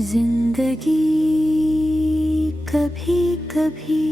जिंदगी कभी कभी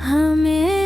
हमें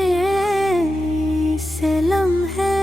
से लम्हे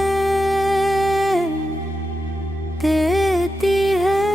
देती है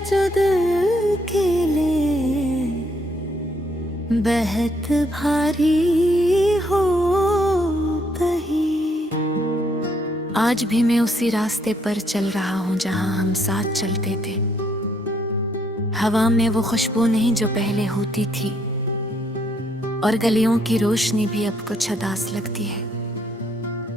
जो दिल के लिए बेहद भारी हो कहीं। आज भी मैं उसी रास्ते पर चल रहा हूँ जहाँ हम साथ चलते थे। हवा में वो खुशबू नहीं जो पहले होती थी, और गलियों की रोशनी भी अब कुछ अदास लगती है।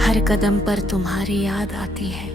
हर कदम पर तुम्हारी याद आती है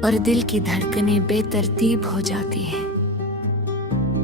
और दिल की धड़कनें बेतरतीब हो जाती हैं।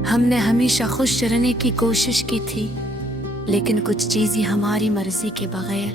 हमने हमेशा खुश रहने की कोशिश की थी, लेकिन कुछ चीजें हमारी मर्जी के बगैर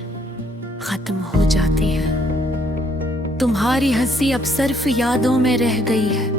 खत्म हो जाती है। तुम्हारी हंसी अब सिर्फ यादों में रह गई है,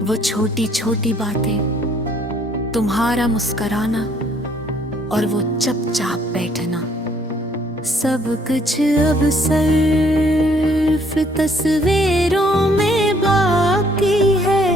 वो छोटी छोटी बातें, तुम्हारा मुस्कुराना और वो चुपचाप बैठना, सब कुछ अब सिर्फ तस्वीरों में बाकी है।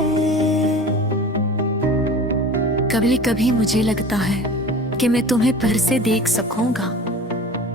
कभी कभी मुझे लगता है कि मैं तुम्हें फिर से देख सकूंगा,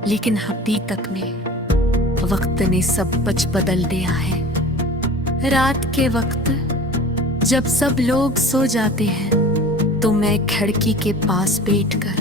लेकिन हकीकत में वक्त ने सब कुछ बदल दिया है। रात के वक्त जब सब लोग सो जाते हैं तो मैं खिड़की के पास बैठकर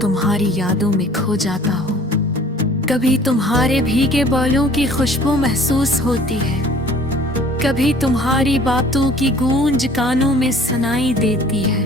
तुम्हारी यादों में खो जाता हूँ। कभी तुम्हारे भीगे बालों की खुशबू महसूस होती है, कभी तुम्हारी बातों की गूंज कानों में सुनाई देती है,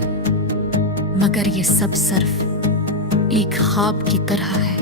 मगर ये सब सिर्फ एक ख्वाब की तरह है।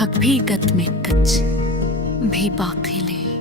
हकीकत में कुछ भी बाकी नहीं।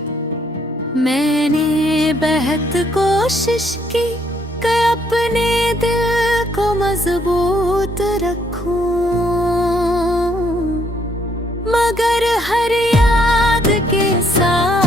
मैंने बेहद कोशिश की कि अपने दिल को मजबूत रखूं, मगर हर याद के साथ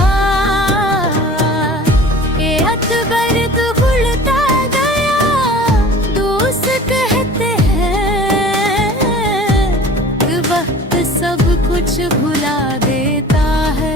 ये अतबर्द घुलता गया। दोस्त कहते हैं कि वक्त सब कुछ भुला देता है,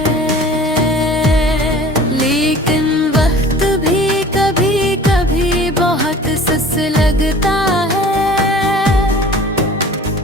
लगता है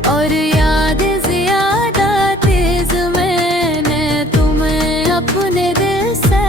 और याद ज्यादा तेज मैंने तुम्हें अपने दिल से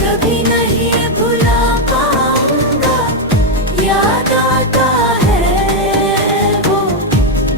कभी नहीं भुला पाऊंगा। याद आता है वो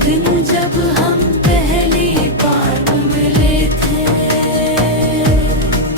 दिन जब हम पहली बार मिले थे।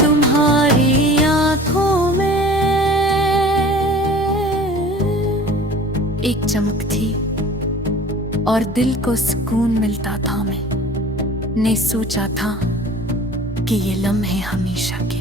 तुम्हारी आंखों में एक चमक थी और दिल को सुकून मिलता था। मैंने सोचा था कि ये लम्हे हमेशा के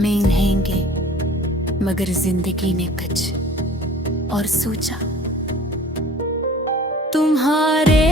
मैं इन्हेंगे, मगर जिंदगी ने कुछ और सोचा। तुम्हारे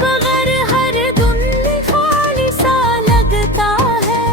बगैर हर दिन खाली सा लगता है,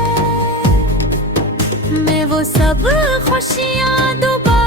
मैं वो सब खुशियाँ दोबारा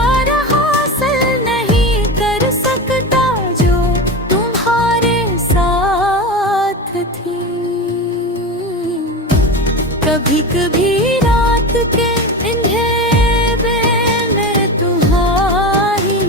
कभी कभी रात के अंधेरे में तुम्हारी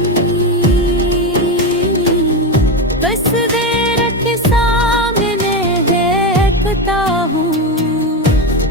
तस्वीर के सामने देखता हूँ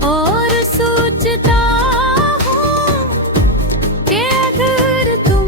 और सोचता हूँ कि अगर तुम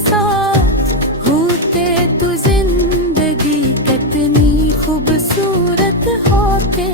साथ होते तो जिंदगी कितनी खूबसूरत होती।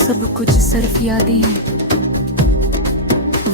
सब कुछ सिर्फ यादें हैं,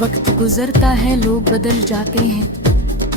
वक्त गुजरता है, लोग बदल जाते हैं,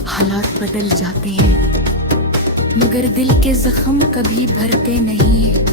हालात बदल जाते हैं, मगर दिल के जख्म कभी भरते नहीं है।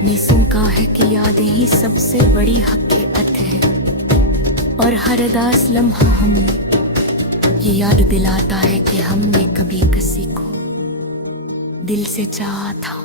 निसुन का है कि यादें ही सबसे बड़ी हकीकत है, और हर उदास लम्हा हमें ये याद दिलाता है कि हमने कभी किसी को दिल से चाहा था।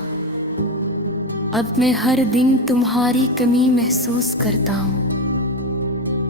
अब मैं हर दिन तुम्हारी कमी महसूस करता हूँ,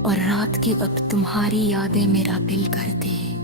और रात की अब तुम्हारी यादें मेरा दिल करती हैं।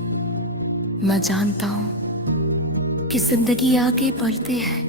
मैं जानता हूँ कि जिंदगी आगे बढ़ते हैं,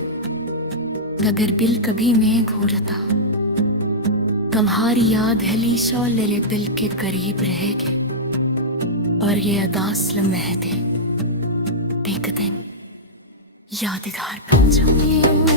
अगर दिल कभी मैं घूरता, तुम्हारी याद हमेशा मेरे दिल के करीब रहेगी, और ये अदास लम्हे एक दिन यादगार बन जाएंगे।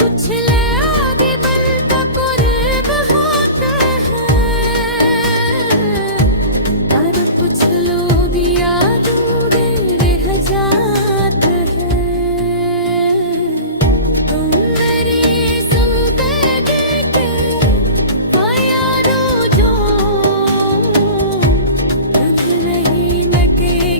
कुछ